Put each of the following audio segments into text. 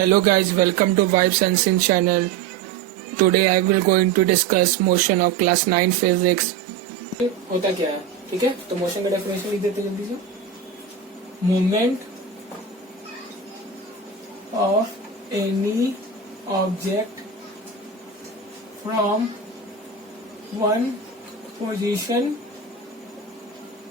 Hello guys, welcome to Vibes and Sin channel. Today I will going to discuss motion of class 9 physics. होता क्या है, ठीक है? तो मोशन का डेफिनेशन लिख देते हैं जल्दी से. Movement of any object from one position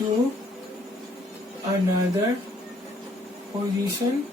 to another position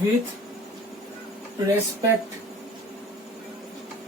with respect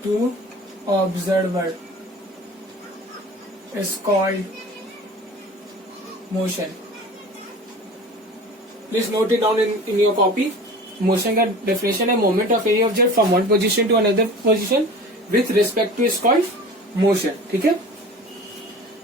to observer is called motion. Please note it down in your copy. Motion का definition है movement of any object from one position to another position with respect to is called motion. ठीक है?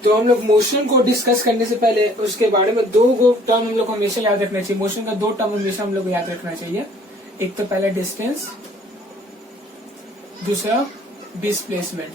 तो हम लोग motion को discuss करने से पहले उसके बारे में दो टर्म हम लोग को हमेशा याद रखना चाहिए. मोशन का दो टर्म हमेशा हम लोग को याद रखना चाहिए. एक तो पहला डिस्टेंस, दूसरा डिस्प्लेसमेंट.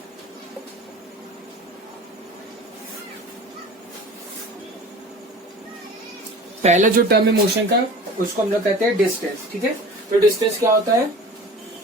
पहला जो टर्म है मोशन का उसको हम लोग कहते हैं डिस्टेंस. ठीक है? तो डिस्टेंस क्या होता है?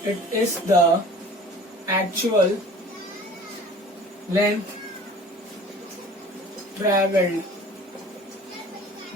It is the actual length traveled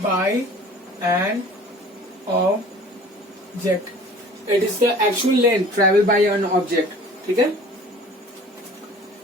by an object. It is the actual length traveled by an object. ठीक है?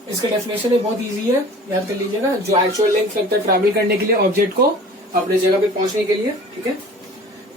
इसका डेफिनेशन है बहुत इजी है, याद कर लीजिएगा. जो एक्चुअल लेंथ लगता है ट्रैवल करने के लिए ऑब्जेक्ट को अपने जगह पे पहुंचने के लिए. ठीक है?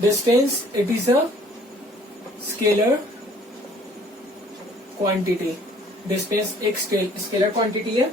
Distance it is a scalar quantity. Distance एक स्केलर क्वांटिटी है.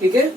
ठीक है?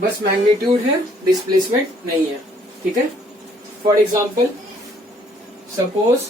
बस मैग्नीट्यूड है, डिस्प्लेसमेंट नहीं है. ठीक है? For example suppose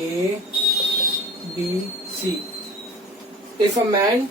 A, B, C. If a man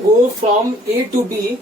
go from A to B,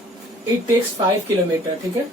it takes 5 kilometer. ठीक है?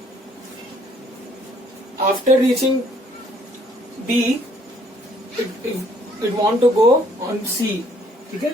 After reaching B, it want to go on C. ठीक है?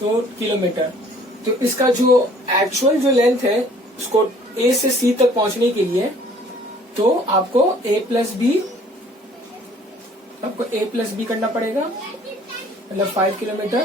तो किलोमीटर. तो इसका जो एक्चुअल जो लेंथ है उसको A से C तक पहुंचने के लिए तो आपको A प्लस बी करना पड़ेगा. मतलब 5 किलोमीटर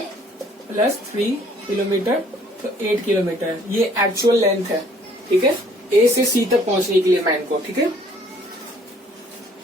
प्लस 3 किलोमीटर तो 8 किलोमीटर. ये एक्चुअल लेंथ है. ठीक है? A से C तक पहुंचने के लिए मैन को. ठीक है?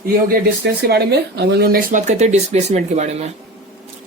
ये हो गया डिस्टेंस के बारे में. अब हम लोग नेक्स्ट बात करते हैं डिस्प्लेसमेंट के बारे में.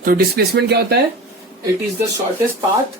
तो डिस्प्लेसमेंट क्या होता है? It is the shortest path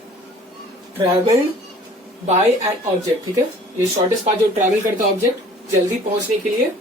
travelled by an object. ठीक है? ये शॉर्टेस्ट पाथ जो ट्रेवल करता है ऑब्जेक्ट जल्दी पहुंचने के लिए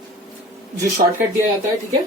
जो शॉर्टकट दिया जाता है. ठीक है?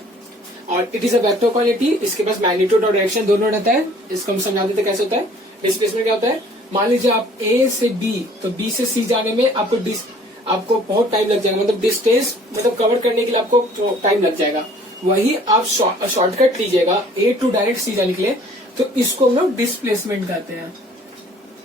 और it is a vector quality. इसके पास मैग्नीट्यूड और डायरेक्शन दोनों रहता है. इसको हम समझा देते कैसे होता है. डिस्प्लेसमेंट क्या होता है? मान लीजिए आप A से B तो B से C जाने में आपको बहुत टाइम लग जाएगा. मतलब डिस्टेंस कवर करने के लिए आपको टाइम लग जाएगा. वही आप शॉर्टकट लीजिएगा A टू डायरेक्ट C जाने के लिए तो इसको हम लोग डिस्प्लेसमेंट कहते हैं.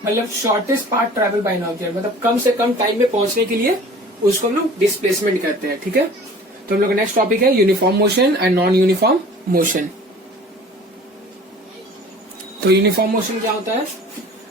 मतलब shortest path travel by an object, मतलब कम से कम टाइम में पहुंचने के लिए उसको हम लोग डिस्प्लेसमेंट कहते हैं. ठीक है? तो हम लोग का नेक्स्ट टॉपिक है uniform motion and non uniform motion. तो यूनिफॉर्म मोशन क्या होता है?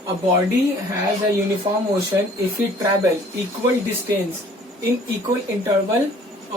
A body has a uniform motion if it travels equal distance in equal interval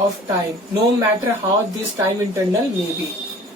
of time, no matter how this time interval may be.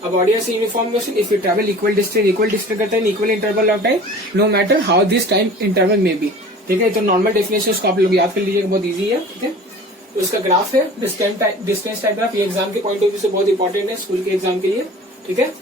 A body has a uniform motion if it travel equal distance करता है equal interval of time, no matter how this time interval may be. ठीक है? तो normal definition उसको आप लोग याद कर लीजिएगा, बहुत इजी है. ठीक है? तो उसका ग्राफ है डिस्टेंस टाइप ग्राफ. ये एग्जाम के पॉइंट ऑफ व्यू से बहुत इंपॉर्टेंट है स्कूल के एग्जाम के लिए. ठीक है?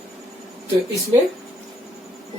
तो इसमें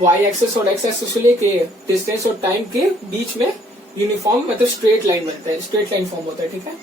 y एक्सेस और x एक्सेस लेके डिस्टेंस और टाइम के बीच में यूनिफॉर्म मतलब स्ट्रेट लाइन बनता है. स्ट्रेट लाइन फॉर्म होता है. ठीक है?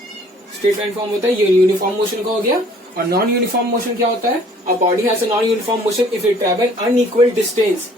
स्ट्रेट लाइन फॉर्म होता है. ये यूनिफॉर्म मोशन का हो गया. और नॉन यूनिफॉर्म मोशन क्या होता है? A body has a non uniform motion if it travel unequal distance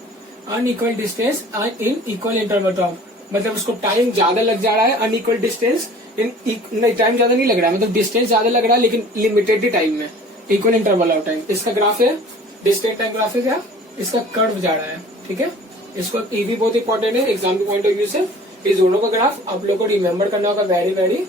in equal interval of. मतलब उसको टाइम ज्यादा लग जा रहा है. अनइक्वल डिस्टेंस नहीं, टाइम ज्यादा नहीं लग रहा है, मतलब डिस्टेंस ज्यादा लग रहा है लेकिन लिमिटेड टाइम में. Equal interval of time. इसका ग्राफ है डिस्टेंस टाइम ग्राफ है. क्या इसका कर्व जा रहा है. ठीक है? इसको ये भी बहुत इंपॉर्टेंट है एग्जाम के पॉइंट ऑफ व्यू से. इस दोनों का ग्राफ आप लोग को रिमेम्बर करना होगा. Very very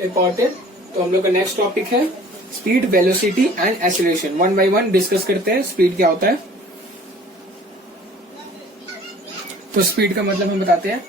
important. तो हम लोग का नेक्स्ट टॉपिक है speed, velocity and acceleration. One by one discuss करते हैं स्पीड क्या होता है। तो स्पीड का मतलब हम बताते हैं,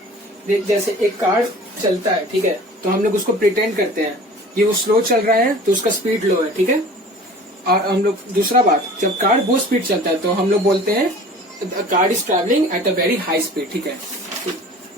जैसे एक कार चलता है, ठीक है, तो हम लोग उसको प्रिटेंड करते हैं कि वो स्लो चल रहा है तो उसका स्पीड लो है, ठीक है। और हम लोग दूसरा बात, जब कार बहुत स्पीड चलता है तो हम लोग बोलते हैं car is travelling at a very high speed, ठीक है।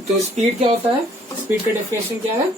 तो स्पीड क्या होता है, स्पीड का डेफिनेशन क्या है,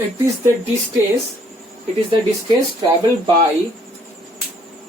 it is the distance travel bye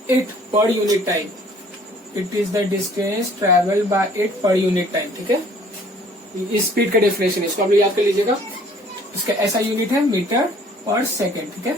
it per unit time, it is the distance travel bye it per unit time, ठीक है। इस स्पीड का डेफिनेशन, इसको आप लोग याद कर लीजिएगा। इसका ऐसा यूनिट है मीटर पर सेकेंड, ठीक है,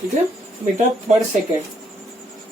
ठीक है, मीटर पर सेकेंड।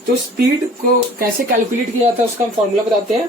तो स्पीड को कैसे कैलकुलेट किया जाता है उसका हम फॉर्मूला बताते हैं।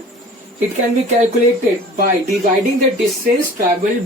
It can be calculated by dividing the distance travelled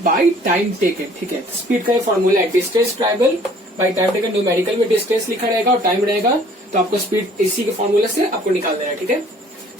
by time taken, ठीक है। स्पीड का फॉर्मूला है distance travel bye time taken. Numerical में डिस्टेंस लिखा रहेगा और टाइम रहेगा, तो आपको स्पीड इसी के फॉर्मूला से आपको निकाल देना है, ठीक है।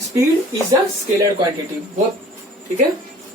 Speed is a scalar quantity, बहुत, ठीक है,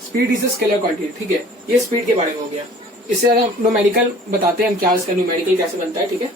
speed is a scalar quantity, ठीक है। ये स्पीड के बारे में हो गया। इससे ज्यादा न्यूमेरिकल बताते हैं हम, क्या इसका न्यूमेरिकल कैसे बनता है, ठीक है।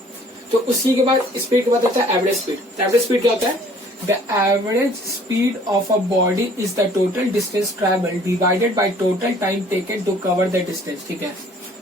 तो उसी के बाद स्पीड के बाद होता है एवरेज स्पीड। एवरेज स्पीड क्या होता है, the average speed of a body is the total distance travel divided by total time taken to cover the distance, ठीक है।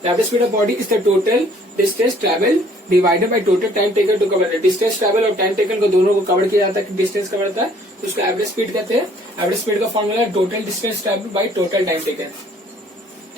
The average speed of body is the total distance travel divided by total time taken to cover the distance travel. और time taken को दोनों को cover किया जाता है, distance cover होता है, तो उसका एवरेज स्पीड कहते हैं। एवरेज स्पीड का फॉर्मूला है total distance travel bye total time taken,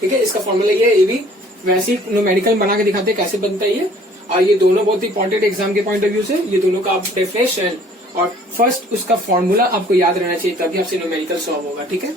ठीक है। इसका फॉर्मूला ये भी वैसे ही न्यूमेरिकल बना के दिखाते हैं कैसे बनता है ये। और ये दोनों बहुत इंपॉर्टेंट एग्जाम के पॉइंट ऑफ व्यू से, ये दोनों का डेफिनेशन और फर्स्ट उसका फॉर्मूला आपको याद रहना चाहिए, तभी आपसे न्यूमेरिकल सॉल्व होगा, ठीक है।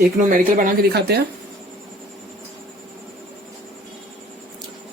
एक न्यूमेरिकल बना के दिखाते हैं।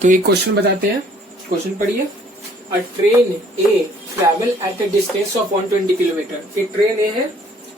तो एक क्वेश्चन बताते हैं, क्वेश्चन पढ़िए। अ train A travel at a distance of 120 kilometre. एक ट्रेन ए है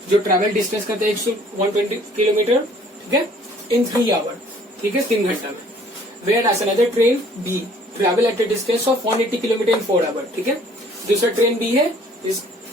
जो ट्रेवल डिस्टेंस करते हैं 120 किलोमीटर, ठीक है, इन 3 आवर, ठीक है, 3 घंटा में। Whereas another train B travel at a distance of 180 kilometre in 4 hour, ठीक है। दूसरा ट्रेन बी है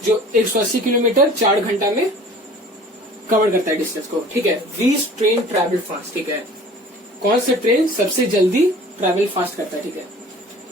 जो 180 किलोमीटर 4 घंटा में कवर करता है डिस्टेंस को, ठीक है। विच ट्रेन ट्रेवल फास्ट, ठीक है, कौन सा ट्रेन सबसे जल्दी ट्रेवल फास्ट करता है, ठीक है।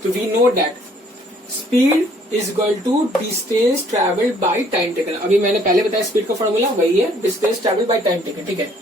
तो we know that speed is equal to distance travelled by time taken. अभी मैंने पहले बताया स्पीड का फॉर्मूला वही है, distance travelled by time taken, ठीक है।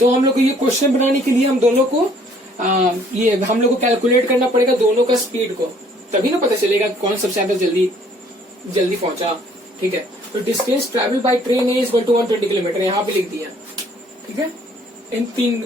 तो हम लोग को ये क्वेश्चन बनाने के लिए हम दोनों को हम लोग को कैलकुलेट करना पड़ेगा दोनों का स्पीड को, तभी ना पता चलेगा कौन सबसे ज्यादा जल्दी पहुंचा, ठीक है। तो distance travel by train is equal to 120 kilometre, यहाँ पे लिख दिया, ठीक है, in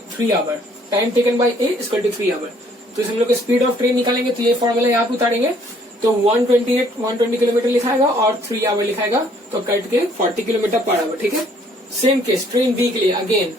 3 hour. Time taken by A is equal to 3 hour. तो हम लोग स्पीड ऑफ ट्रेन निकालेंगे तो ये फॉर्मूला यहाँ पे उतारेंगे, तो 120 किलोमीटर लिखाएगा और 3 आवर लिखाएगा, तो कट के 40 किलोमीटर पर आवर, ठीक है। सेम केस ट्रेन बी के लिए, again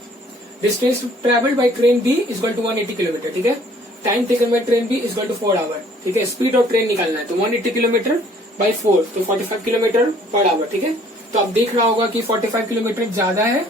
distance travelled by train B is equal to 180 kilometre, ठीक है। Time taken by train B is equal to 4 hour, ठीक है। स्पीड ऑफ ट्रेन निकालना है, तो 180 किलोमीटर बाय 4, तो 45 किलोमीटर पर आवर, ठीक है। तो आप देख रहा होगा कि 45 किलोमीटर ज्यादा है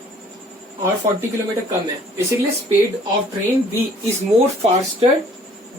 और 40 किलोमीटर कम है। Basically speed of train B is more faster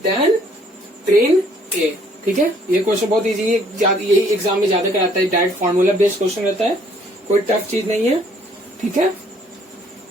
than train A, ठीक है। ये क्वेश्चन बहुत इजी है, यही एग्जाम में ज्यादा कराता है, डायरेक्ट फॉर्मूला बेस्ड क्वेश्चन रहता है, कोई टफ चीज नहीं है, ठीक है।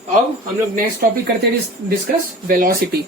अब हम लोग नेक्स्ट टॉपिक करते हैं डिस्कस वेलोसिटी।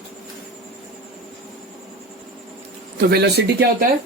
तो वेलोसिटी क्या होता है,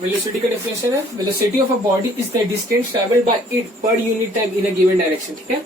वेलोसिटी का डेफिनेशन है, velocity of a body is the distance travelled bye it per unit time in a given direction, ठीक है।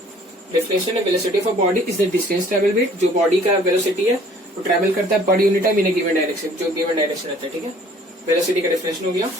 डेफिनेशन है velocity of a body is the distance travelled with, जो बॉडी का वेलोसिटी है वो travel करता है per unit time in a given direction, जो गिवन डायरेक्शन रहता है, ठीक है। वेलोसिटी का डेफिनेशन हो गया।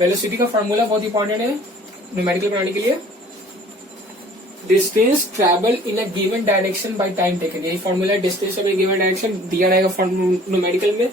वेलोसिटी का फॉर्मूला बहुत इंपॉर्टेंट है न्यूमेरिकल बनाने के लिए, distance travel in a given direction by time taken. यही फॉर्मूला है, डिस्टेंस इन गिवन डायरेक्शन दिया रहेगा न्यूमेरिकल में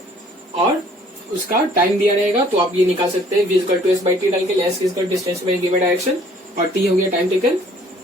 और उसका टाइम दिया रहेगा, तो आप ये निकाल सकते हैं, v equal to S by T डाल के, less equal distance by given direction और टी हो गया टाइम टेकन,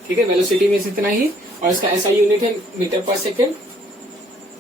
ठीक है। वेलोसिटी में इतना ही, और इसका ऐसा यूनिट है मीटर पर सेकेंड।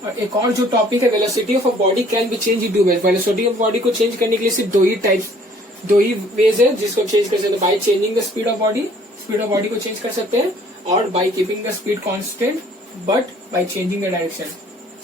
और एक और जो टॉपिक है, velocity of a body can be change in 2 ways. Velocity of body को चेंज करने के लिए सिर्फ दो ही वेज है जिसको चेंज कर सकते हैं, by changing the speed of body को चेंज कर सकते हैं, और by keeping the speed constant but by changing the direction.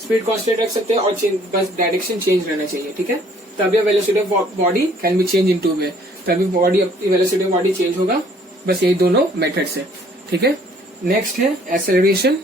Speed constant रख सकते हैं और बस डायरेक्शन चेंज रहना चाहिए, ठीक है। तभी velocity of body can be change in 2 वे, तभी वेलोसिटी ऑफ बॉडी चेंज होगा। बस यही दोनों मेथड से, ठीक है। नेक्स्ट है एक्सेलरेशन।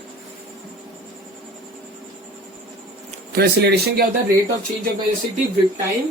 तो एक्सेलरेशन क्या होता है? Rate of change of velocity with time,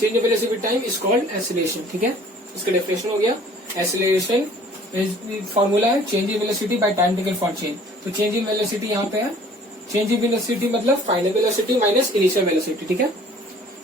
change of velocity with time is called acceleration, ठीक है। इसका डेफिनेशन हो गया। एक्सेलरेशन फॉर्मूला है change in velocity by time taken for change. तो चेंज इन वेलोसिटी यहाँ पे है, चेंज इन वेलोसिटी मतलब final velocity minus initial velocity, ठीक है।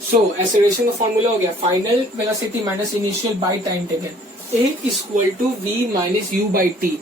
सो एक्सेलरेशन का फॉर्मूला हो गया final velocity minus initial by time taken, a equal to V minus you by t.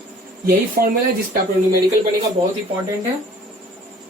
यही फॉर्मूला है जिस पे आपको न्यूमेरिकल बनेगा, बहुत इंपॉर्टेंट है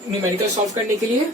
न्यूमेरिकल सॉल्व करने के लिए।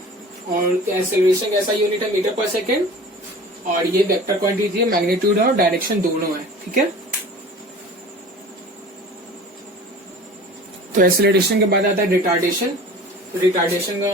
और एक्सेलरेशन कैसा यूनिट है? मीटर पर सेकेंड, और ये वेक्टर क्वांटिटी है, मैग्नीट्यूड और डायरेक्शन दोनों है, ठीक है। तो एक्सेलरेशन के बाद आता है रिटार्डेशन। रिटार्डेशन का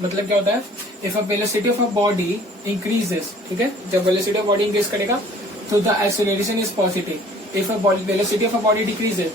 मतलब क्या होता है? If a velocity of a body increases, ठीक है, जब वेलोसिटी ऑफ बॉडी इंक्रीज करेगा तो the acceleration is positive. If a velocity of a body decreases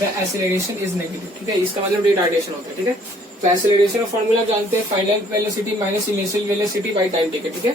the acceleration is negative, ठीक है। इसका मतलब रिटार्डेशन होता है, ठीक है। तो एक्सेलरेशन का फॉर्मूला जानते हैं final velocity minus initial velocity by time taken, ठीक है।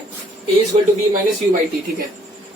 A is equal to V minus you by T, ठीक है।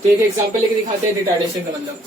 तो एक एग्जांपल लेके दिखाते हैं रिटार्डेशन का मतलब।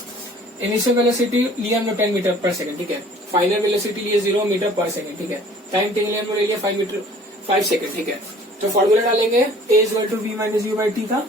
इनिशियल वेलोसिटी लिया हमने 10 मीटर पर सेकंड, ठीक है। फाइनल वेलोसिटी लिए 0 मीटर पर सेकंड, ठीक है। टाइम टेकन हमने ले लिया 5 सेकंड, ठीक है। तो फॉर्मूला डालेंगे A is equal to V minus you by T का,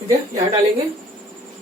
ठीक है, यहाँ डालेंगे।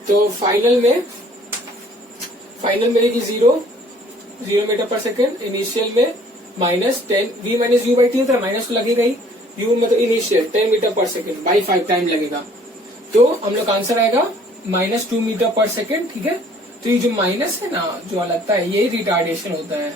तो फाइनल मिलेगी 0 मीटर पर सेकेंड, इनिशियल में minus 10 v minus you by t, तो माइनस तो लगेगा ही, यू मतलब इनिशियल 10 मीटर पर सेकेंड बाई 5 टाइम लगेगा। तो हम लोग का आंसर आएगा माइनस 2 मीटर पर सेकेंड, ठीक है। तो ये जो माइनस है ना, जो लगता है, ये रिटार्डेशन होता है,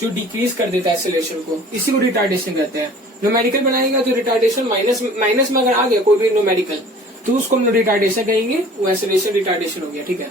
जो डिक्रीज कर देता है एक्सेलरेशन को, इसी को रिटार्डेशन कहते हैं। न्यूमेरिकल बनाएगा तो रिटार्डेशन माइनस में अगर आ गया कोई भी न्यूमेरिकल तो उसको हम लोग रिटार्डेशन कहेंगे, वो एक्सेलरेशन रिटार्डेशन हो गया, ठीक है।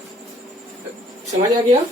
समझ आ गया?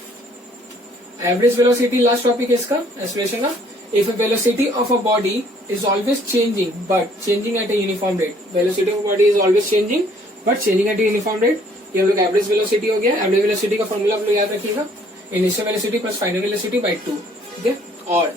एवरेज वेलोसिटी लास्ट टॉपिक है इसका एक्सेलरेशन का। If velocity of a body is always changing but changing at a uniform rate, velocity of body is always changing but changing at a uniform rate, ये हम लोग average velocity हो गया। Average velocity का formula आप लोग याद रखिएगा, initial velocity plus final velocity by 2, ठीक है। और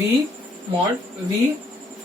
v mod v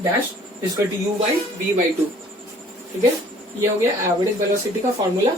dash equal to u by v by 2, ठीक है। ये हो गया एवरेज वेलोसिटी का फॉर्मूला।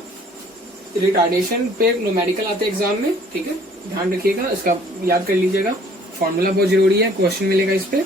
रिटार्डेशन पे न्यूमेरिकल आते हैं एग्जाम में, ठीक है, ध्यान रखिएगा, इसका याद कर लीजिएगा, फॉर्मूला बहुत जरूरी है, क्वेश्चन मिलेगा इस पे।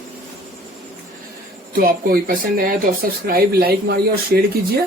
तो आपको पसंद आया तो आप सब्सक्राइब, लाइक मारिए और शेयर कीजिए,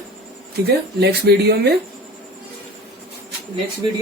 ठीक है। नेक्स्ट वीडियो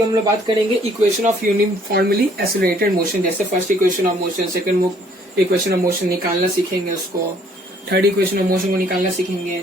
हम लोग बात करेंगे equation of uniformly accelerated motion, जैसे first equation of motion, second equation of motion निकालना सीखेंगे उसको, थर्ड इक्वेशन ऑफ मोशन को निकालना सीखेंगे,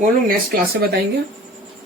वो लोग नेक्स्ट क्लास में बताएंगे।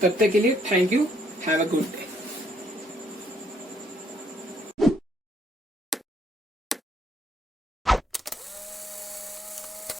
तब तक के लिए thank you, have a good day.